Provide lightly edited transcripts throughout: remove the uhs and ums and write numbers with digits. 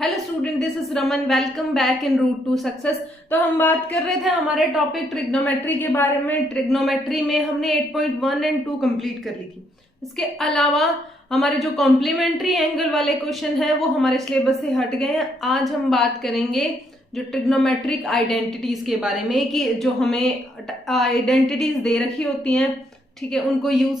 Hello student, this is Raman. Welcome back in route to success. तो हम बात कर रहे थे हमारे टॉपिक ट्रिग्नोमेट्री के बारे में। ट्रिग्नोमेट्री में हमने 8.1 एंड 2 कंप्लीट कर ली थी। इसके अलावा हमारे जो कॉम्प्लीमेंट्री एंगल वाले क्वेश्चन हैं वो हमारे सिलेबस से हट गए हैं। आज हम बात करेंगे जो ट्रिग्नोमेट्रिक आइडेंटिटीज के बारे में, कि जो हमें आइडेंटिटीज दे रखी होती हैं, ठीक है, उनको यूज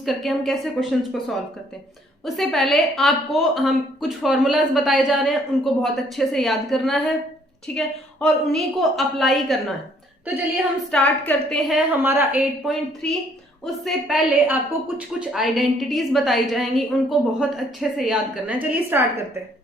करके हम कैसे क्वेश्चंस को सॉल्व करते हैं। उससे पहले आपको हम कुछ फॉर्मूलाज बताए जा रहे हैं, उनको बहुत अच्छे से याद करना है, ठीक है, और उन्हीं को अप्लाई करना है। तो चलिए हम स्टार्ट करते हैं हमारा 8.3। उससे पहले आपको कुछ कुछ आइडेंटिटीज बताई जाएंगी, उनको बहुत अच्छे से याद करना है। चलिए स्टार्ट करते हैं।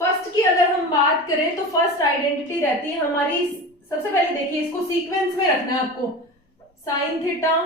फर्स्ट की अगर हम बात करें तो फर्स्ट आइडेंटिटी रहती है हमारी, सबसे पहले देखिए, इसको सीक्वेंस में रखना है आपको। Sine theta,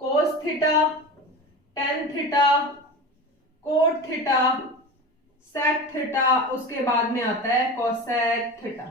cos theta, tan theta, cot theta, sec theta, उसके बाद में आता है कोसेक थीटा।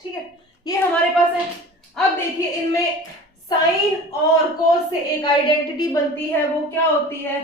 ठीक है, ये हमारे पास है। अब देखिए इनमें साइन और कोस से एक आइडेंटिटी बनती है, वो क्या होती है?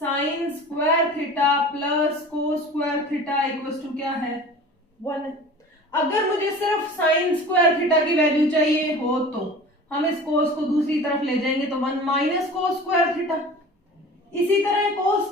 Sine square theta plus cos square theta equals to क्या है? 1। अगर मुझे सिर्फ साइन स्क्वायर थीटा की वैल्यू चाहिए हो तो हम इस कोस को दूसरी तरफ ले जाएंगे, तो 1 माइनस कोस स्क्वायर थीटा। इसी तरह कोस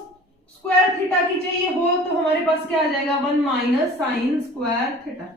स्क्वायर थीटा की चाहिए हो तो हमारे पास क्या आ जाएगा? 1 minus sign square theta.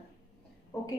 Okay,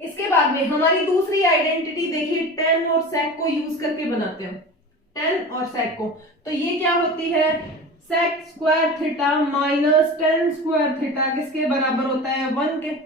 इसके बाद में हमारी दूसरी आइडेंटिटी देखिए, टेन और सेक को यूज करके बनाते हैं। टेन और सेक को, तो ये क्या होती है? Sec square theta minus tan square theta किसके बराबर होता है? 1 के।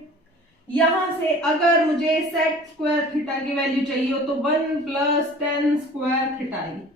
यहां से अगर मुझे सेक स्क्वायर थीटा की वैल्यू चाहिए हो तो 1 प्लस टेन स्क्वायर थीटा आएगी।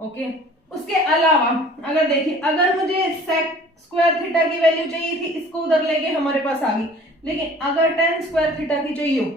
ओके, उसके अलावा अगर देखिए, अगर मुझे सेक स्क्वायर थीटा की वैल्यू चाहिए थी, इसको उधर लेके हमारे पास आ गई, लेकिन अगर टेन स्क्वायर थीटा की चाहिए हो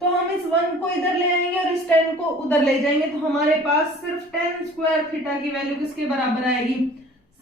तो हम इस 1 को इधर ले आएंगे और इस 10 को उधर ले जाएंगे, तो हमारे पास सिर्फ टेन स्क्वायर थीटा की वैल्यू किसके बराबर आएगी?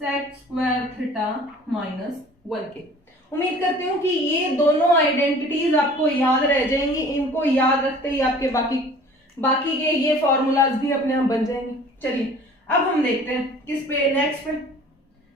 सेक स्क्वायर थीटा माइनस 1 के। उम्मीद करती हूँ कि ये दोनों आइडेंटिटीज आपको याद रह जाएंगी। इनको याद रखते ही आपके बाकी के ये फॉर्मूलाज भी अपने आप बन जाएंगे। चलिए अब हम देखते हैं किस पे, नेक्स्ट पे।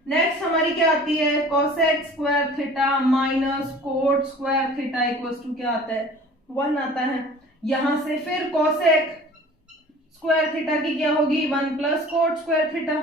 नेक्स्ट हमारी क्या आती है? Cosec square theta minus cot square theta equals to क्या आता है? 1 आता है। यहां से फिर कोसेक स्क्वायर थीटा की क्या होगी? 1 प्लस कोट स्क्वायर थीटा।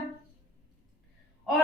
और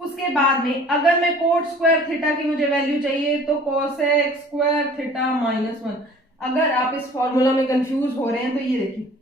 उसके बाद में अगर मैं कोट स्क्वायर थीटा की मुझे वैल्यू चाहिए तो कोसेक स्क्वायर थीटा माइनस 1। अगर आप इस फॉर्मूला में कंफ्यूज हो रहे हैं तो ये देखिए,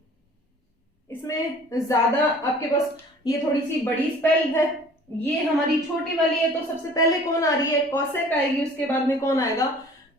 इसमें ज्यादा आपके पास ये थोड़ी सी बड़ी स्पेल है, ये हमारी छोटी वाली है, तो सबसे पहले कौन आ रही है? कोसेक आएगी, उसके बाद में कौन आएगा?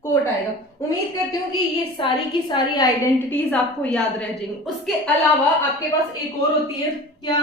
कोट आएगा। उम्मीद करती हूँ कि ये सारी की सारी आइडेंटिटीज आपको याद रह जाएंगी। उसके अलावा आपके पास एक और होती है, क्या?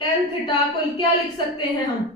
टेन थीटा को क्या लिख सकते हैं हम?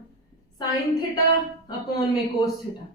साइन थीटा अपॉन में कोस थीटा।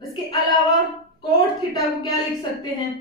इसके अलावा कोट थीटा को क्या लिख सकते हैं?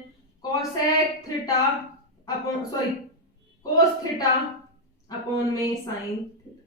Cosec theta upon cos theta upon में साइन थीटा।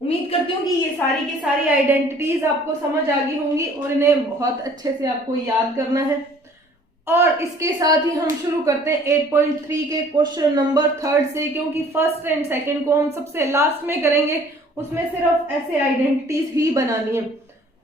उम्मीद करती हूँ कि ये सारी की सारी आइडेंटिटीज आपको समझ आ गई होंगी और इन्हें बहुत अच्छे से आपको याद करना है। और इसके साथ ही हम शुरू करते हैं 8.3 के क्वेश्चन नंबर 3 से, क्योंकि फर्स्ट एंड सेकंड को हम सबसे लास्ट में करेंगे। उसमें सिर्फ ऐसे आइडेंटिटीज ही बनानी है,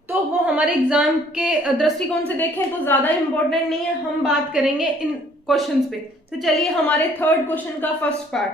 तो वो हमारे एग्जाम के दृष्टिकोण से देखें तो ज्यादा इंपॉर्टेंट नहीं है। हम बात करेंगे इन क्वेश्चंस पे। तो चलिए हमारे थर्ड क्वेश्चन का फर्स्ट पार्ट,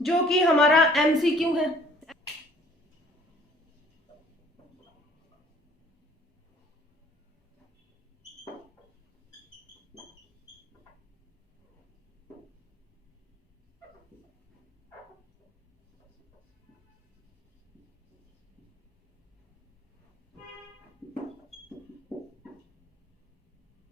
जो कि हमारा एमसीक्यू है।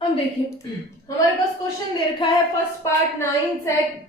अब देखिए हमारे पास क्वेश्चन दे रखा है, फर्स्ट पार्ट 9 सेक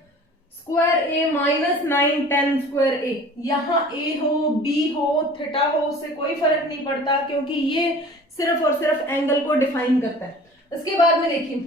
स्क्वायर ए माइनस 9 टेन स्क्वायर ए। यहाँ ए हो, बी हो, थीटा हो, उससे कोई फर्क नहीं पड़ता, क्योंकि ये सिर्फ और सिर्फ एंगल को डिफाइन करता है। उसके बाद में देखिए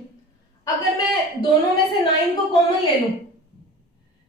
अगर मैं दोनों में से 9 को कॉमन ले लूं,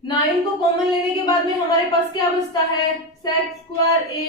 9 को कॉमन लेने के बाद में हमारे पास क्या बचता है, sec square a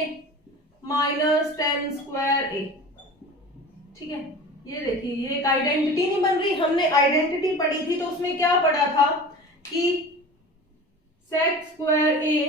minus 10 square a। ठीक है, ये देखिए ये एक आइडेंटिटी नहीं बन रही। हमने आइडेंटिटी पढ़ी थी तो उसमें क्या पढ़ा था कि sec स्क्वायर a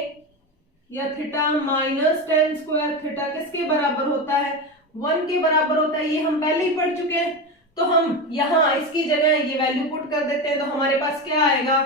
या थीटा माइनस 10 स्क्वायर थीटा किसके बराबर होता है, 1 के बराबर होता है। ये हम पहले ही पढ़ चुके हैं। तो हम यहाँ इसकी जगह ये वैल्यू पुट कर देते हैं, तो हमारे पास क्या आएगा,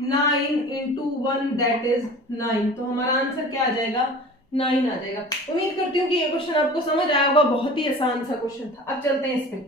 9 इंटू 1 दैट इज 9। तो हमारा आंसर क्या आ जाएगा, 9 आ जाएगा। उम्मीद करती हूँ कि ये क्वेश्चन आपको समझ आया होगा, बहुत ही आसान सा क्वेश्चन था। अब चलते हैं इस पे।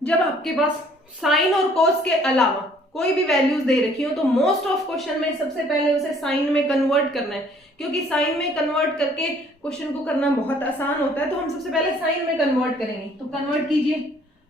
जब आपके पास साइन और कोस के अलावा कोई भी वैल्यूज दे रखी हो तो मोस्ट ऑफ क्वेश्चन में सबसे पहले उसे साइन में कन्वर्ट करना है, क्योंकि साइन में कन्वर्ट करके क्वेश्चन को करना बहुत आसान होता है। तो हम सबसे पहले साइन में कन्वर्ट करेंगे। तो कन्वर्ट कीजिए,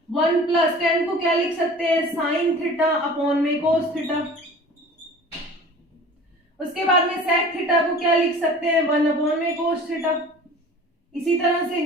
1 प्लस 10 को क्या लिख सकते हैं, साइन थीटा अपॉन में कोस थीटा। उसके बाद में सेक थीटा को क्या लिख सकते हैं, 1 अपॉन में कोस थीटा। इसी तरह से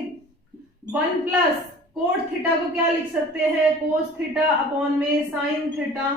1 प्लस कोट थीटा को क्या लिख सकते हैं, कोस थीटा अपॉन में साइन थीटा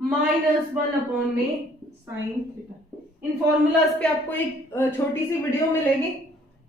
माइनस 1 अपॉन में साइन थीटा। इन फॉर्मूलाज पे आपको एक छोटी सी वीडियो मिलेगी,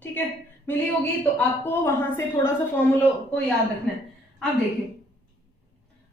ठीक है, मिली होगी, तो आपको वहां से थोड़ा सा फॉर्मूला को याद रखना है। अब देखिए,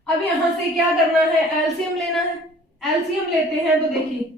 अब यहां से क्या करना है, एलसीएम लेना है। एलसीएम लेते हैं तो देखिए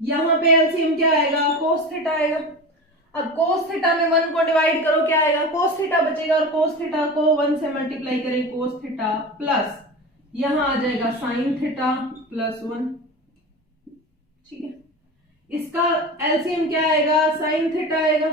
यहाँ पे एलसीएम क्या आएगा, कोस थीटा आएगा। अब कोस थीटा में 1 को डिवाइड करो, क्या आएगा, कोस थीटा बचेगा, और कोस थीटा को 1 से मल्टीप्लाई करें, कोस थीटा प्लस यहां आ जाएगा साइन थीटा प्लस 1। ठीक है, इसका एलसीएम क्या आएगा, साइन थीटा आएगा।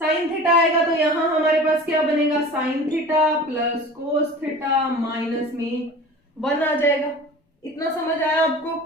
साइन थीटा आएगा तो यहां हमारे पास क्या बनेगा, sine theta plus cos theta minus में 1 आ जाएगा। इतना समझ आया आपको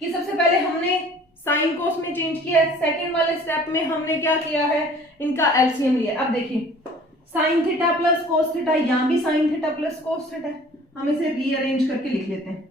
कि सबसे पहले हमने साइन कोस में चेंज किया है, सेकेंड वाले स्टेप में हमने क्या किया है, इनका एलसीएम लिया। अब देखिए sine theta plus cos theta, यहां भी sine theta plus cos theta है, हम इसे रीअरेंज करके लिख लेते हैं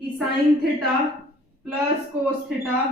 कि sine theta plus cos theta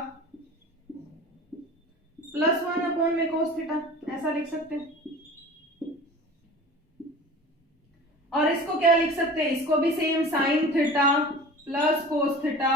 plus 1 upon में कोस थीटा, ऐसा लिख सकते हैं। और इसको क्या लिख सकते हैं, इसको भी same sine theta plus cos theta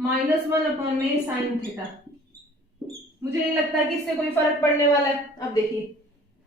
minus 1 upon में साइन थीटा। मुझे नहीं लगता कि इससे कोई फर्क पड़ने वाला है। अब देखिए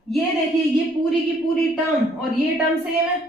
ये पूरी की पूरी टर्म और ये टर्म सेम है,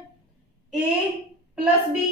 a plus B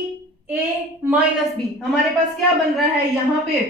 a minus B. हमारे पास क्या बन रहा है, यहाँ पे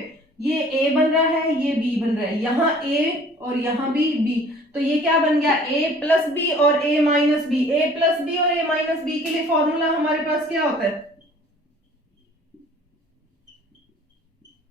ये a बन रहा है, ये b बन रहा है, यहाँ a और यहाँ भी b, तो ये क्या बन गया, a प्लस बी और a minus B. a plus B और a माइनस बी के लिए फॉर्मूला हमारे पास क्या होता है,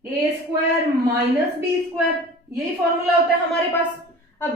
a square minus B square, यही फॉर्मूला होता है हमारे पास। अब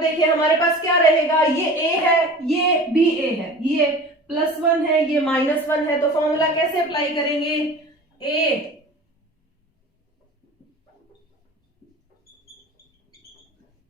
देखिए हमारे पास क्या रहेगा, ये a है, ये भी a है, ये +1 है, ये -1 है, तो फॉर्मूला कैसे अप्लाई करेंगे,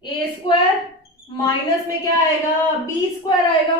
a स्क्वायर माइनस में क्या आएगा, b स्क्वायर आएगा,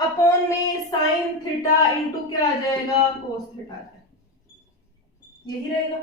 अपॉन में साइन थीटा इंटू क्या आ जाएगा, कोस थीटा आ जाएगा, यही रहेगा।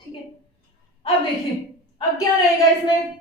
ठीक है, अब देखिए अब क्या रहेगा इसमें,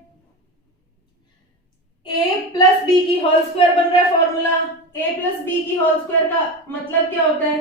a प्लस बी की होल स्क्वायर बन रहा है फॉर्मूला। a प्लस बी की होल स्क्वायर का मतलब क्या होता है,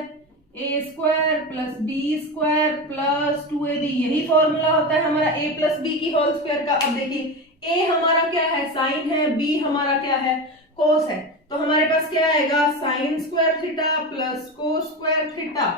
a square plus B square plus 2ab, यही फॉर्मूला होता है हमारा a प्लस बी की होल स्क्वायर का। अब देखिए a हमारा क्या है, साइन है, b हमारा क्या है, कोस है, तो हमारे पास क्या आएगा, sign square theta plus cos square theta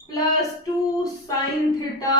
plus 2 sign theta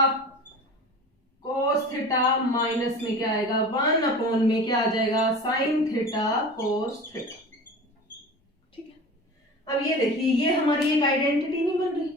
cos theta minus में क्या आएगा, 1 अपॉन में क्या आ जाएगा, साइन थीटा कोस थीटा। ठीक है, अब ये देखिए ये हमारी एक आइडेंटिटी नहीं बन रही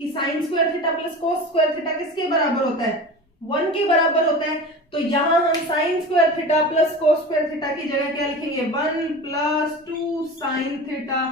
कि sign square theta plus cos square theta किसके बराबर होता है, 1 के बराबर होता है। तो यहां हम sign square theta plus cos square theta की जगह क्या लिखेंगे, 1 plus 2 sign theta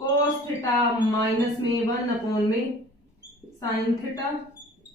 cos theta minus में 1 अपॉन में साइन थीटा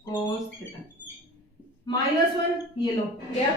कोस थीटा -1, ये लो गया।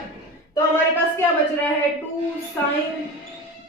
तो हमारे पास क्या बच रहा है, 2 sign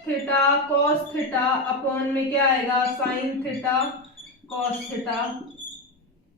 theta cos theta upon में क्या आएगा, साइन थीटा कोस थीटा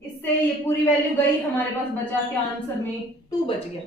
इससे ये पूरी वैल्यू गई, हमारे पास बचा क्या आंसर में 2 बच गया।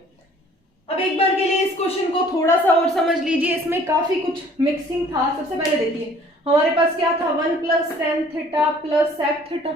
अब एक बार के लिए इस क्वेश्चन को थोड़ा सा और समझ लीजिए, इसमें काफी कुछ मिक्सिंग था। सबसे पहले देखिए हमारे पास क्या था 1 + tan theta plus sec theta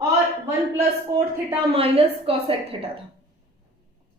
और 1 + cot theta minus cosec theta था।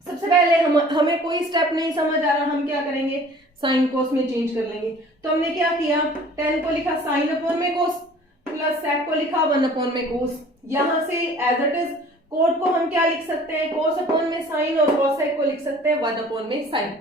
सबसे पहले हमें कोई स्टेप नहीं समझ आ रहा, हम क्या करेंगे साइन कोस में चेंज कर लेंगे। तो हमने क्या किया, tan को लिखा साइन अपॉन में कोस प्लस sec को लिखा 1 अपॉन में कोस। यहां से एज इट इज कोट को हम क्या लिख सकते हैं, कोस अपॉन में साइन, और cosec को लिख सकते हैं 1 अपॉन में साइन।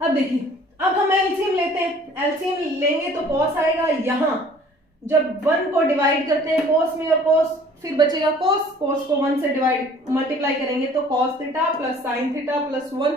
अब देखिए अब हम एलसीएम लेते हैं, एलसीएम लेंगे तो cos आएगा। यहां जब 1 को डिवाइड करते हैं cos में और cos, फिर बचेगा cos, cos को 1 से डिवाइड मल्टीप्लाई करेंगे तो cos theta plus sine theta plus 1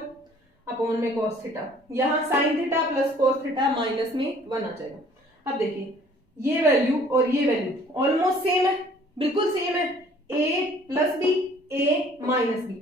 upon में cos थीटा। यहाँ sine theta plus cos theta minus में 1 आ जाएगा। अब देखिए ये वैल्यू और ये वैल्यू ऑलमोस्ट सेम है, बिल्कुल सेम है, a plus B A minus B.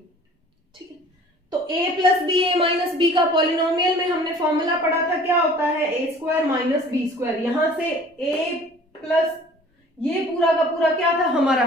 ठीक है, तो a plus B A minus B का पॉलिनोमियल में हमने फॉर्मूला पढ़ा था, क्या होता है a square minus B square. यहां से a प्लस ये पूरा का पूरा क्या था हमारा,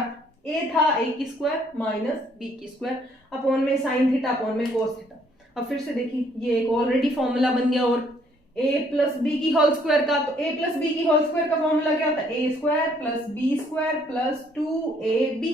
a था a की स्क्वायर माइनस b की स्क्वायर अपॉन में साइन थीटा अपॉन में cos थीटा। अब फिर से देखिए ये एक ऑलरेडी फॉर्मूला बन गया, और a प्लस बी की होल स्क्वायर का, तो a प्लस बी की होल स्क्वायर का फॉर्मूला क्या होता है, a square plus B square plus 2ab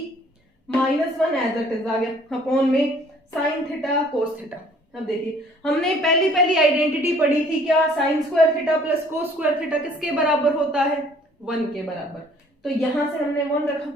minus 1 as it is आ गया अपॉन में साइन थीटा कोस थीटा। अब देखिए हमने पहली आइडेंटिटी पढ़ी थी क्या, sign square theta plus cos square theta किसके बराबर होता है, 1 के बराबर। तो यहां से हमने 1 रखा,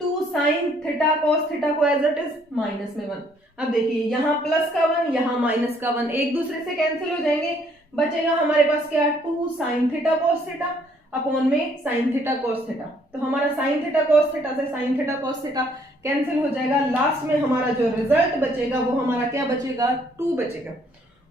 2 साइन थीटा कोस थीटा को एज इट इज माइनस में 1। अब देखिए यहाँ प्लस का 1 यहाँ माइनस का 1 एक दूसरे से कैंसिल हो जाएंगे, बचेगा हमारे पास क्या 2 sign theta cos theta upon में साइन थीटा कोस थीटा। तो हमारा साइन थीटा कोस थीटा से sign theta cos theta cancel हो जाएगा, लास्ट में हमारा जो रिजल्ट बचेगा वो हमारा क्या बचेगा, 2 बचेगा।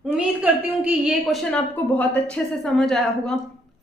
उम्मीद करती हूँ कि ये क्वेश्चन आपको बहुत अच्छे से समझ आया होगा,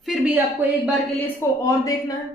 फिर भी आपको एक बार के लिए इसको और देखना है।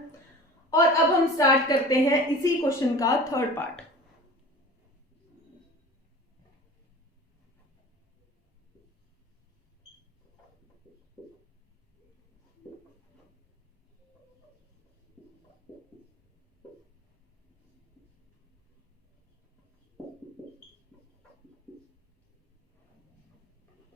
और अब हम स्टार्ट करते हैं इसी क्वेश्चन का थर्ड पार्ट।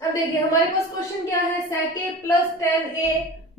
अब देखिए हमारे पास क्वेश्चन क्या है, sec a plus tan a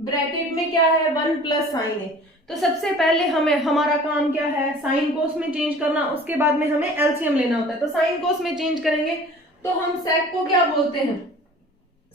bracket में क्या है 1 प्लस साइन a। तो सबसे पहले हमें हमारा काम क्या है, साइन कोस में चेंज करना, उसके बाद में हमें एलसीएम लेना होता है। तो साइन कोस में चेंज करेंगे तो हम sec को क्या बोलते हैं,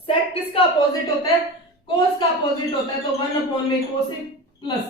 sec किसका अपोजिट होता है, कोस का अपोजिट होता है, तो 1 अपॉन में कोस a प्लस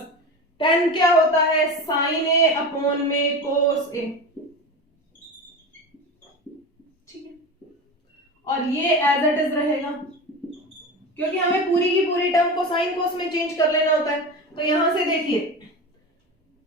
tan क्या होता है, साइन a अपॉन में कोस a। और ये एज इट इज रहेगा, क्योंकि हमें पूरी की पूरी टर्म को साइन कोस में चेंज कर लेना होता है। तो यहां से देखिए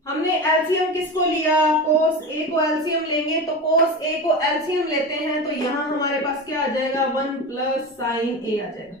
हमने एलसीएम किसको लिया, कोस a को एलसीएम लेंगे, तो कोस a को एलसीएम लेते हैं तो यहां हमारे पास क्या आ जाएगा 1 प्लस साइन a आ जाएगा।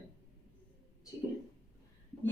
ठीक है,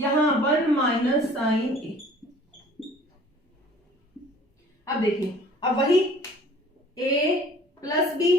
यहां 1 माइनस साइन a। अब देखिए अब वही a plus b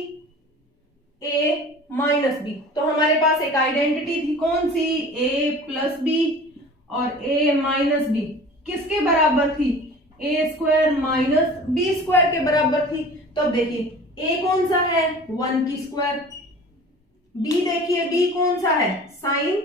a minus B, तो हमारे पास एक आइडेंटिटी थी कौन सी, a प्लस बी और a माइनस बी किसके बराबर थी, a square minus B square के बराबर थी। तो अब देखिए a कौन सा है 1 की स्क्वायर, b देखिए b कौन सा है साइन,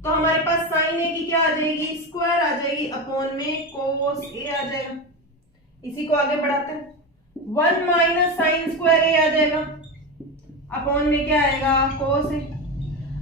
तो हमारे पास साइन a की क्या आ जाएगी स्क्वायर आ जाएगी अपॉन में कोस a आ जाएगा। इसी को आगे बढ़ाते हैं, 1 माइनस साइन स्क्वायर a आ जाएगा अपॉन में क्या आएगा कोस a।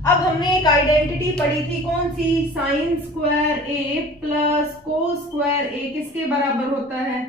अब हमने एक आइडेंटिटी पढ़ी थी कौन सी, sine square a plus cos square a किसके बराबर होता है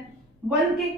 1 के।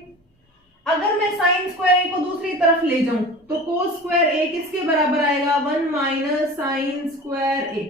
अगर मैं साइन स्क्वायर a को दूसरी तरफ ले जाऊं तो कोस स्क्वायर a किसके बराबर आएगा 1 माइनस साइन स्क्वायर a।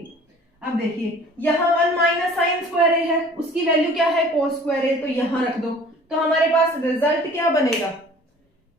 अब देखिए यहाँ 1 माइनस साइन स्क्वायर a है, उसकी वैल्यू क्या है कोस स्क्वायर a, तो यहां रख दो, तो हमारे पास रिजल्ट क्या बनेगा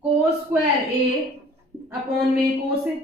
कोस स्क्वायर a अपॉन में कोस a।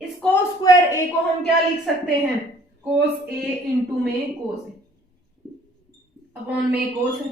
इस कोस स्क्वायर a को हम क्या लिख सकते हैं कोस a इंटू में कोस a अपॉन में कोस a।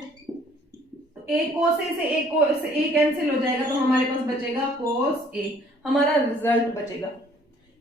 तो a कोस a से a कैंसिल हो जाएगा, तो हमारे पास बचेगा कोस a, हमारा रिजल्ट बचेगा।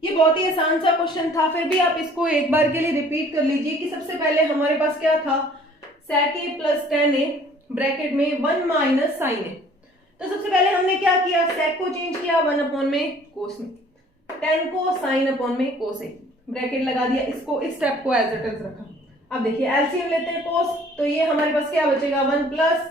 ये बहुत ही आसान सा क्वेश्चन था, फिर भी आप इसको एक बार के लिए रिपीट कर लीजिए कि सबसे पहले हमारे पास क्या था, sec a plus ten A bracket में 1 माइनस साइन ए। तो सबसे पहले हमने क्या किया, sec को चेंज किया 1 अपॉन में कोस में, 10 को साइन अपॉन में कोस ए, ब्रैकेट लगा दिया, इसको इस स्टेप को एज इट इज रखा। अब देखिए एलसीएम लेते हैं कोस, तो ये हमारे पास क्या बचेगा 1 प्लस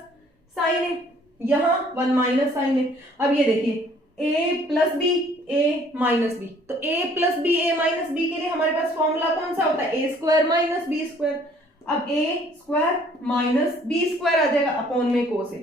साइन ए, यहाँ 1 माइनस साइन ए। अब ये देखिए a plus B A minus B, तो a plus B A minus B के लिए हमारे पास फॉर्मूला कौन सा होता है, A square minus B square. अब a square minus B square आ जाएगा अपॉन में कोस ए।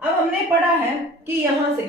अब हमने पढ़ा है कि यहां से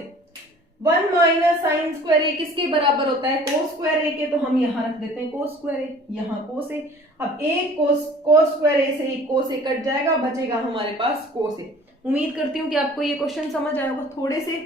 1 माइनस साइन स्क्वायर ए किसके बराबर होता है, कोस स्क्वायर ए के, तो हम यहां रख देते हैं कोस स्क्वायर ए, यहाँ कोस ए। अब a कोस स्क्वायर ए से कोस ए कट जाएगा, बचेगा हमारे पास कोस ए। उम्मीद करती हूँ कि आपको ये क्वेश्चन समझ आया होगा। थोड़े से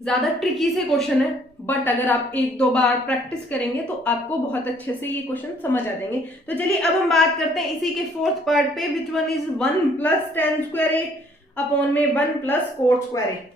ज्यादा ट्रिकी से क्वेश्चन है, बट अगर आप एक दो बार प्रैक्टिस करेंगे तो आपको बहुत अच्छे से ये क्वेश्चन समझ आ जाएंगे। तो चलिए अब हम बात करते हैं इसी के फोर्थ पार्ट पे, which one is 1 plus ten square A upon में 1 प्लस कोट स्क्वायर ए।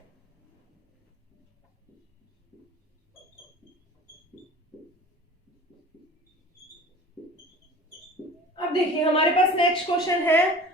अब देखिए हमारे पास नेक्स्ट क्वेश्चन है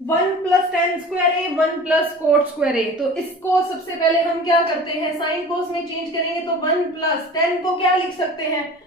1 प्लस टेन स्क्वायर ए 1 प्लस कोट स्क्वायर ए। तो इसको सबसे पहले हम क्या करते हैं, साइन कोस में चेंज करेंगे, तो 1 प्लस 10 को क्या लिख सकते हैं,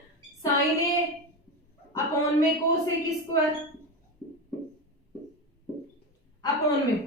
साइन ए अपॉन में कोस ए की स्क्वायर, अपॉन में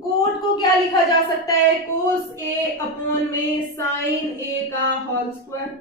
कोट को क्या लिखा जा सकता है, कोस ए अपॉन में साइन ए का होल स्क्वायर।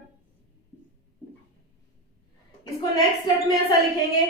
इसको नेक्स्ट स्टेप में ऐसा लिखेंगे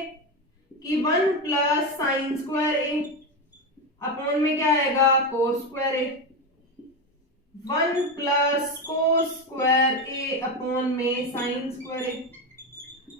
कि 1 प्लस साइन स्क्वायर ए अपॉन में क्या आएगा, कोस स्क्वायर ए, 1 प्लस कोस स्क्वायर ए अपॉन में साइन स्क्वायर ए।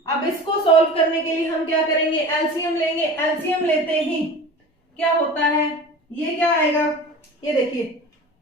अब इसको सॉल्व करने के लिए हम क्या करेंगे, एलसीएम लेंगे। एलसीएम लेते ही क्या होता है, ये क्या आएगा, ये देखिए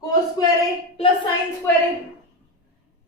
कोस स्क्वायर ए प्लस साइन स्क्वायर ए,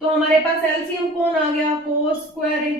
तो हमारे पास एलसीएम कौन आ गया, कोस स्क्वायर ए।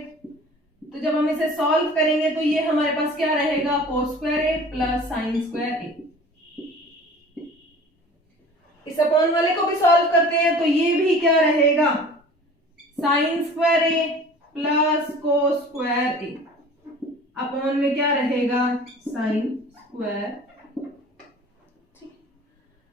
तो जब हम इसे सॉल्व करेंगे तो ये हमारे पास क्या रहेगा, कोस स्क्वायर ए प्लस साइन स्क्वायर ए। इस अपॉन वाले को भी सॉल्व करते हैं तो ये भी क्या रहेगा, साइन स्क्वायर ए प्लस कोस स्क्वायर ए, अपॉन में क्या रहेगा, साइन स्क्वायर।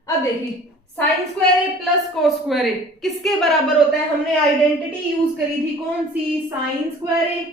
अब देखिए साइन स्क्वायर ए प्लस कोस स्क्वायर ए किसके बराबर होता है, हमने आइडेंटिटी यूज करी थी कौन सी, साइन स्क्वायर ए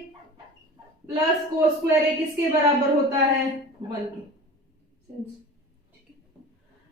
प्लस कोस स्क्वायर ए किसके बराबर होता है, 1 के।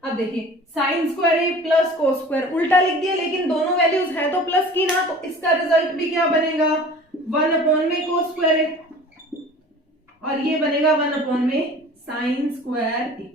अब देखिए साइन स्क्वायर ए प्लस कोस स्क्वायर उल्टा लिख दिया, लेकिन दोनों वैल्यूज है तो प्लस की ना, तो इसका रिजल्ट भी क्या बनेगा, 1 अपॉन में कोस स्क्वायर ए, और ये बनेगा 1 अपॉन में साइन स्क्वायर ए।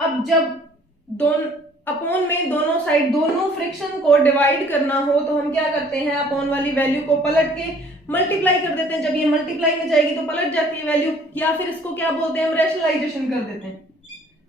अब जब दोनों अपॉन में दोनों साइड दोनों फ्रैक्शन को डिवाइड करना हो तो हम क्या करते हैं, अपॉन वाली वैल्यू को पलट के मल्टीप्लाई कर देते हैं। जब ये मल्टीप्लाई में जाएगी तो पलट जाती है वैल्यू, या फिर इसको क्या बोलते हैं, हम रैशनलाइजेशन कर देते हैं।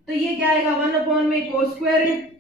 तो ये क्या आएगा, 1 अपॉन में कोस स्क्वायर ए,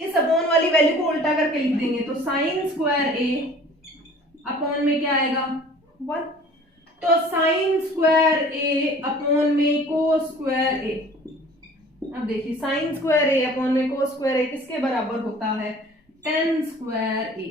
इस अपॉन वाली वैल्यू को उल्टा करके लिख देंगे तो साइन स्क्वायर ए अपॉन में क्या आएगा, 1। तो साइन स्क्वायर ए अपॉन में कोस स्क्वायर ए। अब देखिए साइन स्क्वायर ए अपॉन में कोस स्क्वायर ए किसके बराबर होता है, 10 स्क्वायर ए।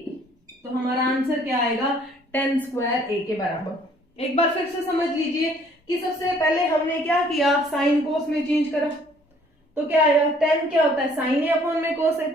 तो हमारा आंसर क्या आएगा, 10 स्क्वायर ए के बराबर। एक बार फिर से समझ लीजिए कि सबसे पहले हमने क्या किया, साइन कोस में चेंज करा, तो क्या आएगा, 10 क्या होता है, साइन ए अपॉन में कोस ए,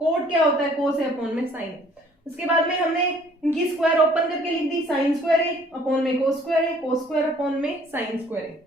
कोट क्या होता है, कोस ए अपॉन में साइन ए। उसके बाद में हमने इनकी स्क्वायर ओपन करके लिख दी, साइन स्क्वायर ए अपॉन में कोस स्क्वायर ए, कोस स्क्वायर अपॉन में साइन स्क्वायर ए।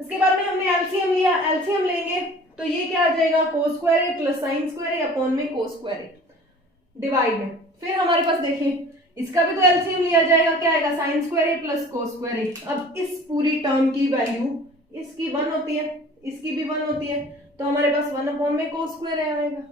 उसके बाद में हमने एलसीएम लिया, एलसीएम लेंगे तो ये क्या आ जाएगा, कोस स्क्वायर ए प्लस साइन स्क्वायर ए अपॉन में कोस स्क्वायर ए डिवाइड में। फिर हमारे पास देखिए इसका भी तो एलसीएम लिया जाएगा, क्या आएगा, साइन स्क्वायर ए प्लस कोस स्क्वायर ए। अब इस पूरी टर्म की वैल्यू इसकी 1 होती है, इसकी भी 1 होती है, तो हमारे पास 1 अपॉन में कोस स्क्वायर ए आएगा,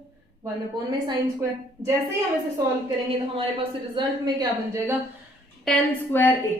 1 अपॉन में साइन स्क्वायर। जैसे ही हम इसे सॉल्व करेंगे तो हमारे पास रिजल्ट में क्या बन जाएगा, 10 स्क्वायर ए।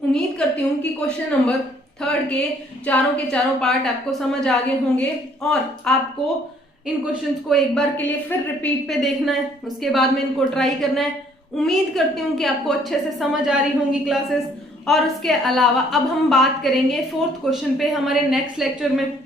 उम्मीद करती हूँ कि क्वेश्चन नंबर 3 के चारों पार्ट आपको समझ आ गए होंगे, और आपको इन क्वेश्चंस को एक बार के लिए फिर रिपीट पे देखना है, उसके बाद में इनको ट्राई करना है। उम्मीद करती हूँ कि आपको अच्छे से समझ आ रही होंगी क्लासेस। और उसके अलावा अब हम बात करेंगे 4th क्वेश्चन पे हमारे नेक्स्ट लेक्चर में।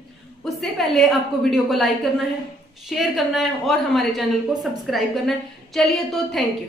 उससे पहले आपको वीडियो को लाइक करना है, शेयर करना है और हमारे चैनल को सब्सक्राइब करना है। चलिए तो थैंक यू।